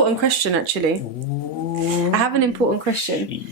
important question, actually. Ooh. I have an important question.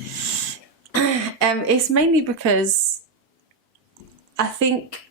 It's mainly because I think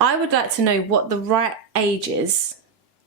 I would like to know what the right age is.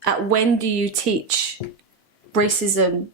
At when do you teach racism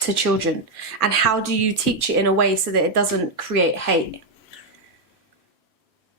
to children? And how do you teach it in a way so that it doesn't create hate?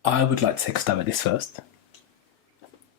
I would like to take a stab at this first.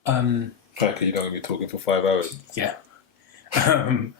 Okay, you don't want to be talking for 5 hours. Yeah. I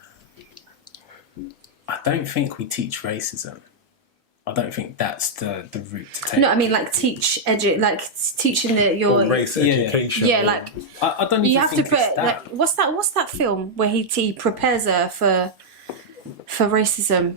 don't think we teach racism. I don't think that's the route to take. No, I mean like teaching your Race education. yeah, like I don't even you have to think put it's that. like what's that film where he prepares her for racism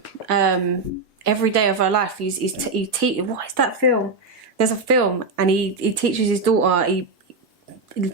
every day of her life. What is that film? There's a film and he teaches his daughter. He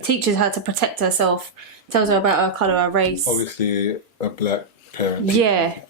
teaches her to protect herself. Tells her about her colour, her race. Obviously, a black parent. I Yeah. think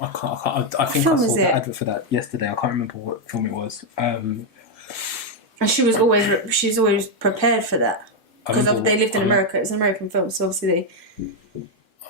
I film saw is the it? advert for that yesterday. I can't remember what film it was. And she's always prepared for that because they lived in America. It's an American film, so obviously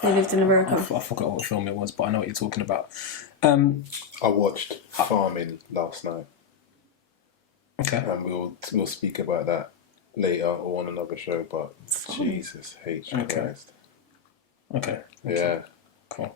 they lived in America. I forgot what film it was, but I know what you're talking about. I watched Farming last night, Okay. and we'll speak about that later or on another show. But Jesus H Christ. Okay. Yeah. Cool.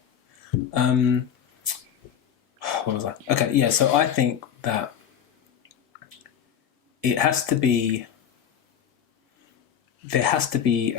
What was I? Okay, yeah. So I think that it has to be. There has to be.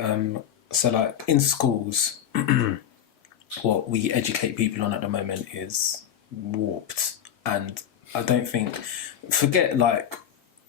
So, like in schools, what we educate people on at the moment is warped, and I don't think. Forget like,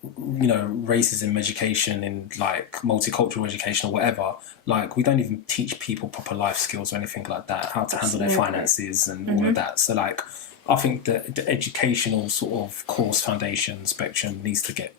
racism education in like multicultural education or whatever. Like we don't even teach people proper life skills or anything like that, how to handle their finances and all of that. So like I think that the educational sort of course foundation spectrum needs to get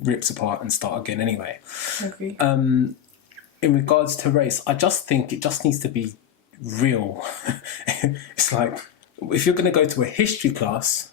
ripped apart and start again anyway. I agree. In regards to race, I just think it just needs to be real. It's like if you're going to go to a history class,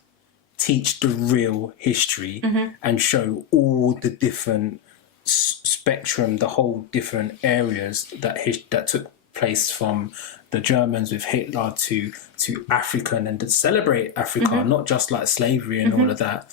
teach the real history and show all the different spectrum, the whole different areas that took place from the Germans with Hitler to African, and to celebrate Africa, not just like slavery and all of that.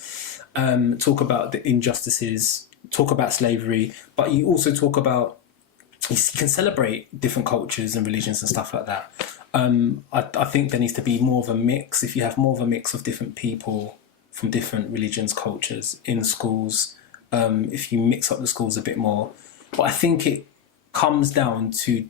Talk about the injustices, talk about slavery, but you also talk about, you can celebrate different cultures and religions and stuff like that. I think there needs to be more of a mix. If you have more of a mix of different people from different religions, cultures in schools, if you mix up the schools a bit more. But I think it comes down to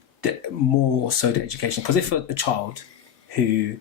more so the education. Because if a child who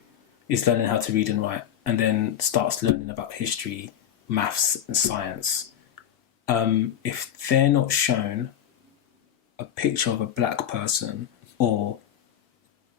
is learning how to read and write and then starts learning about history, maths and science, if they're not shown a picture of a black person or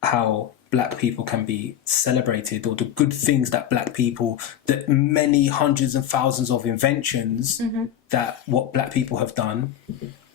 how black people can be celebrated, or the good things that black people, that many hundreds and thousands of inventions that what black people have done,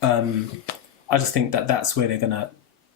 I just think that that's where they're gonna,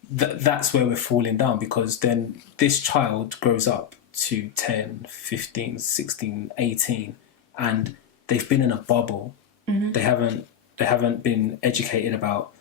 that's where we're falling down, because then this child grows up to 10, 15, 16, 18 and they've been in a bubble. They haven't been educated about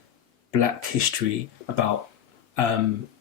black history, about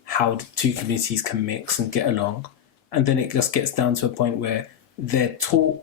how the two communities can mix and get along, and then it just gets down to a point where they're taught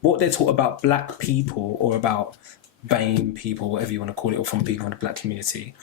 what they're taught about black people, or about BAME people, whatever you want to call it, or from people in the black community.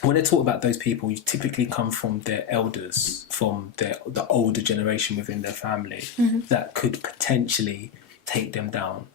When they're taught about those people, you typically come from their elders, from the older generation within their family, that could potentially take them down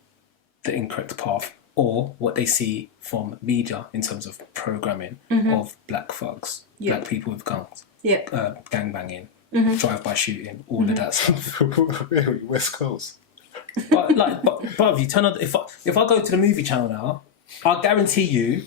the incorrect path, or what they see from media in terms of programming of black thugs, black people with guns, gang banging, drive-by shooting, all of that stuff. West Coast. But bruv, you turn on, if I go to the movie channel now, I guarantee you,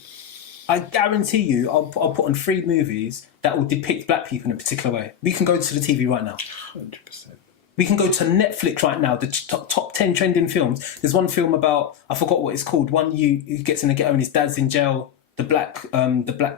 I'll put on 3 movies that will depict black people in a particular way. We can go to the TV right now. 100%. We can go to Netflix right now, the top 10 trending films. There's one film about, I forgot what it's called, one who gets in the ghetto and his dad's in jail, the black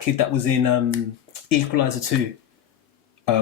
kid that was in Equalizer 2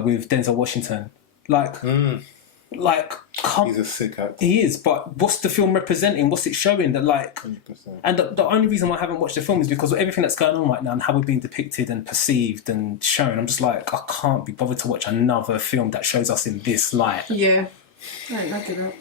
with Denzel Washington. Like, Like, He's a sick actor. he is, but what's the film representing? What's it showing? That, like, 100%. and the only reason why I haven't watched the film is because of everything that's going on right now and how we're being depicted and perceived and shown. I'm just like, I can't be bothered to watch another film that shows us in this light. Yeah. Right, I get that.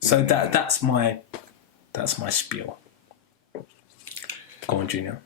So that's my spiel. Go on, Junior.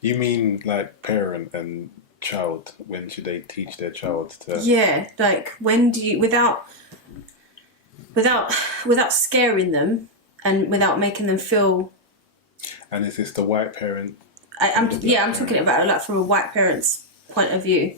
You mean like parent and child? When should they teach their child to? Yeah, like when do you without scaring them and without making them feel. And is this the white parent? I'm talking about it like from a white parent's point of view,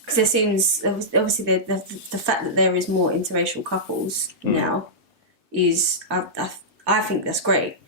because there seems obviously the fact that there is more interracial couples now is I think that's great,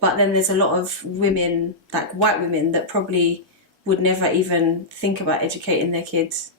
but then there's a lot of women, like white women, that probably would never even think about educating their kids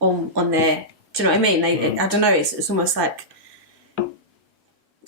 on their. Do you know what I mean? I don't know. It's almost like, I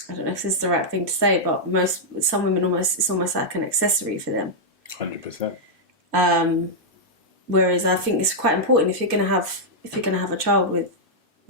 don't know if this is the right thing to say, but some women it's almost like an accessory for them. 100%. Whereas I think it's quite important if you're gonna have a child with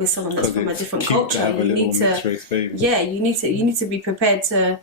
someone that's from a different culture, you need to you need to be prepared to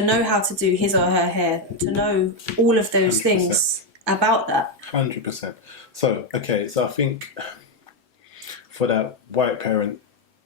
know how to do his or her hair, to know all of those 100%. things about that. 100%. So I think for that white parent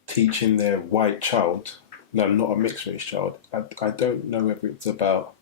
teaching their white child, no, not a mixed race child, I don't know whether it's about.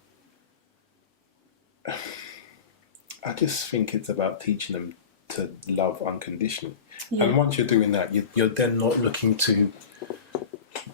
I just think it's about teaching them to love unconditionally. Yeah. And once you're doing that, you're then not looking to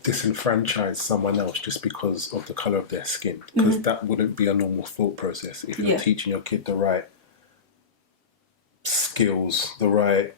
disenfranchise someone else just because of the colour of their skin, because that wouldn't be a normal thought process. If you're teaching your kid the right skills, the right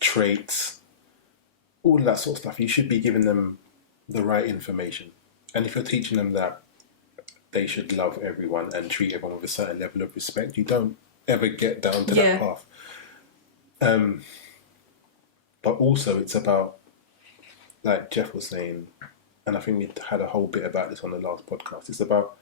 traits, all that sort of stuff, you should be giving them the right information. And if you're teaching them that they should love everyone and treat everyone with a certain level of respect, you don't ever get down to that path. But also it's about, like Jeff was saying, and I think we had a whole bit about this on the last podcast, it's about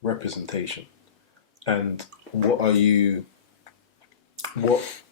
representation. And what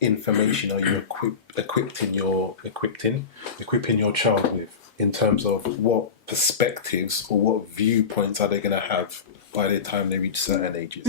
information are you equipping your child with, in terms of what perspectives or what viewpoints are they going to have by the time they reach certain ages.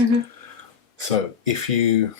So if you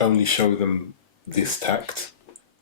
only show them this tact,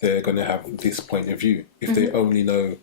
they're going to have this point of view. If they only know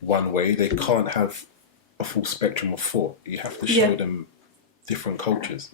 one way, they can't have a full spectrum of thought. You have to show them different cultures.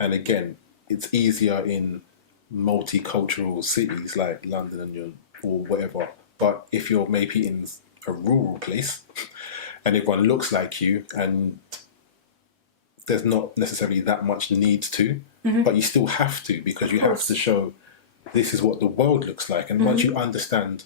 And again, it's easier in multicultural cities like London or whatever. But if you're maybe in a rural place and everyone looks like you, and there's not necessarily that much need to, but you still have to, because you have to show this is what the world looks like. And once you understand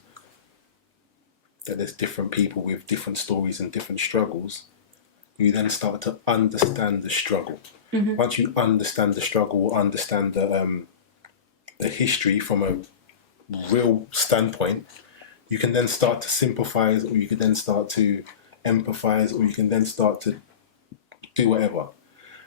that there's different people with different stories and different struggles, you then start to understand the struggle. Once you understand the struggle, or understand the history from a real standpoint, you can then start to sympathise, or you can then start to empathise, or you can then start to do whatever.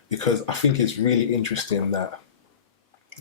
Because I think it's really interesting that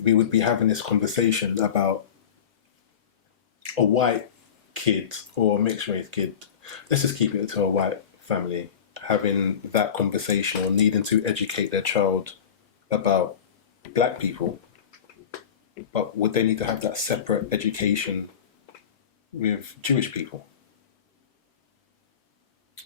we would be having this conversation about a white kid or a mixed race kid. Let's just keep it to a white family having that conversation, or needing to educate their child about black people. But would they need to have that separate education with Jewish people?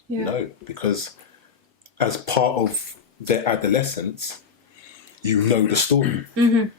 No, because as part of their adolescence, you know the story. You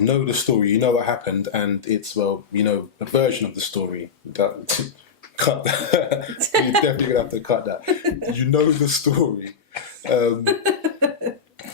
know the story, you know what happened, and it's, well, you know, a version of the story. That cut that. You're definitely gonna have to cut that. You know the story,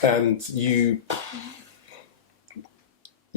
and you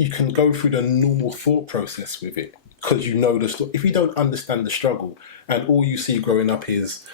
can go through the normal thought process with it, because you know the story. If you don't understand the struggle, and all you see growing up is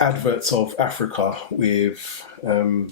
adverts of Africa with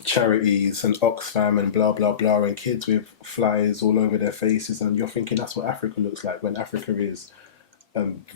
charities and Oxfam and blah blah blah, and kids with flies all over their faces, and you're thinking that's what Africa looks like, when Africa is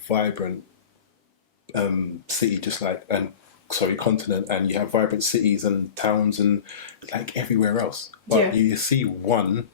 vibrant city, just like continent, and you have vibrant cities and towns and like everywhere else. But you see one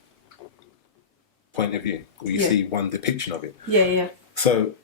point of view, or you Yeah. see one depiction of it. Yeah. So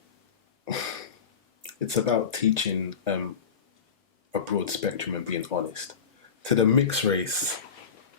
it's about teaching a broad spectrum and being honest. To the mixed race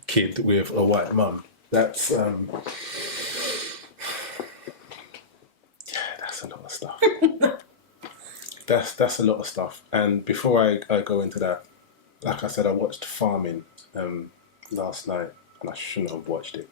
kid with a white mum, that's a lot of stuff. That's a lot of stuff. And before I go into that, like I said, I watched Farming last night, and I shouldn't have watched it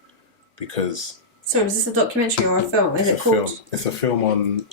because So is this a documentary or a film? Is it's it a called? film. It's a film on.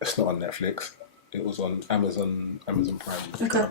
It's not on Netflix. It was on Amazon Prime. Okay.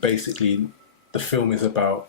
Basically, the film is about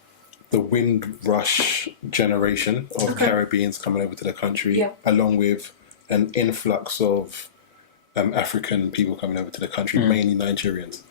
the Windrush generation of Caribbeans coming over to the country, along with an influx of African people coming over to the country, mainly Nigerians.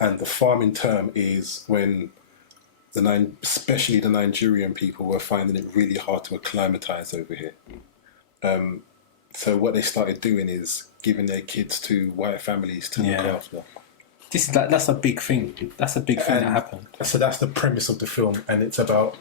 And the farming term is when especially the Nigerian people were finding it really hard to acclimatise over here. So what they started doing is giving their kids to white families to look after. That's a big thing. That's a big thing that happened. So that's the premise of the film, and it's about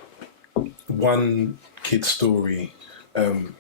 one kid's story. And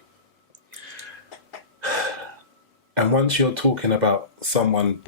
once you're talking about someone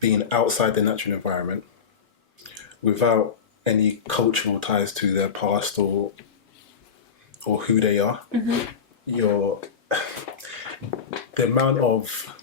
being outside the natural environment without any cultural ties to their past or who they are, the amount of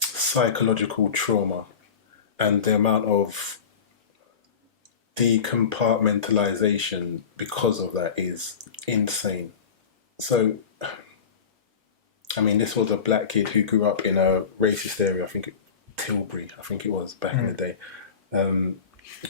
psychological trauma and the amount of decompartmentalization because of that is insane. So, I mean, this was a black kid who grew up in a racist area, Tilbury, I think it was back in the day.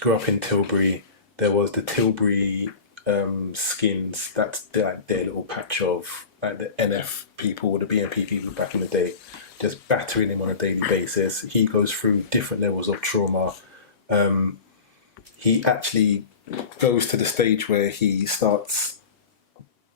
Grew up in Tilbury. There was the Tilbury skins, that's their little patch of like the NF people or the BNP people back in the day, just battering him on a daily basis. He goes through different levels of trauma. He actually goes to the stage where he starts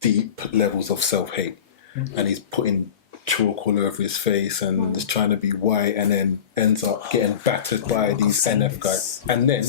deep levels of self-hate, and he's putting chalk all over his face and just trying to be white, and then ends up getting battered by these NF guys. And then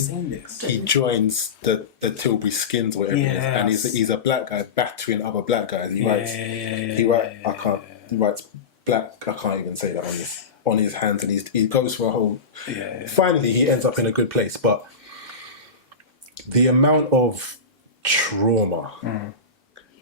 he joins the Tilbury Skins, whatever it is, and he's a black guy battering other black guys. He writes black, I can't even say that on his hands, and he goes for a whole. Finally, he ends up in a good place, but the amount of trauma,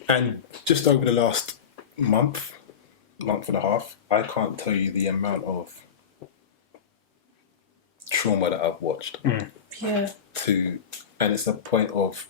and just over the last month and a half, I can't tell you the amount of trauma that I've watched. And it's a point of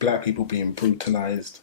black people being brutalized,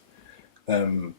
to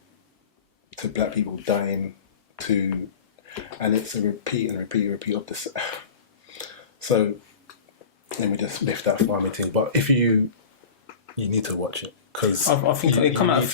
black people dying, and it's a repeat of this. So let me just lift that farming thing. But if you need to watch it, because I think it come out a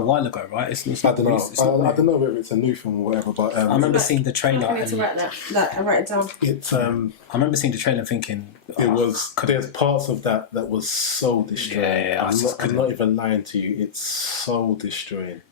while ago, right? It's I don't know. I don't know whether it's a new film or whatever, but I remember seeing the trailer. I to write that. I write it down. It's I remember seeing the trailer and thinking there's parts of that was so destroying. I'm not even lying to you. It's so destroying.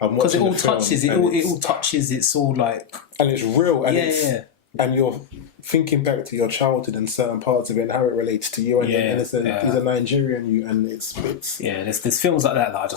Because it all touches. It all touches. It's all like, and it's real. And and you're thinking back to your childhood and certain parts of it and how it relates to you, and he's a Nigerian, and it's there's films like that I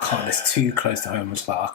can't. It's too close to home. It's like I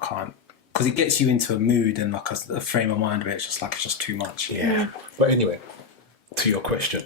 can't because it gets you into a mood and like a frame of mind where it's just too much. But anyway, to your question,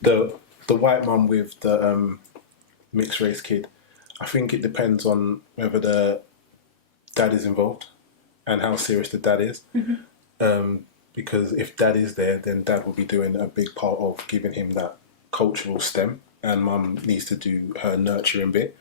the white mum with the mixed race kid, I think it depends on whether the dad is involved and how serious the dad is. Because if dad is there, then dad will be doing a big part of giving him that cultural stem, and mum needs to do her nurturing bit.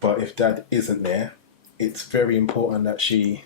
But if dad isn't there, it's very important that she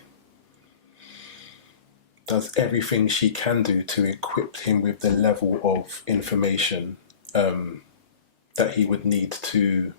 does everything she can do to equip him with the level of information that he would need to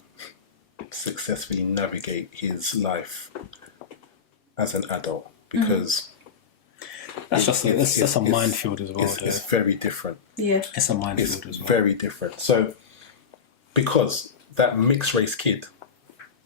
successfully navigate his life as an adult. Because that's a minefield as well. It's very different. It's a minefield as well. Very different. So, because that mixed race kid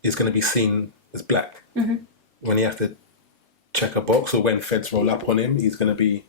is going to be seen as black, when he has to check a box or when feds roll up on him, he's going to be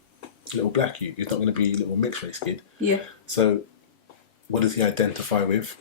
little black you. He's not going to be little mixed race kid. So, what does he identify with?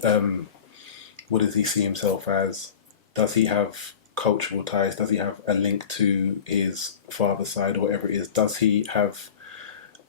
What does he see himself as? Does he have cultural ties? Does he have a link to his father's side or whatever it is? Does he have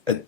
and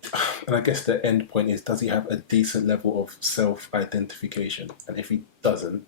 I guess the end point is, does he have a decent level of self-identification? And if he doesn't,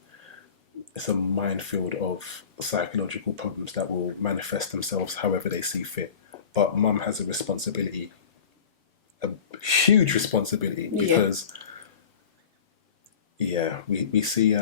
it's a minefield of psychological problems that will manifest themselves however they see fit. But mum has a responsibility, a huge responsibility, because we see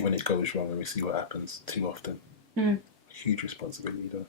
when it goes wrong, and we see what happens too often. Huge responsibility though.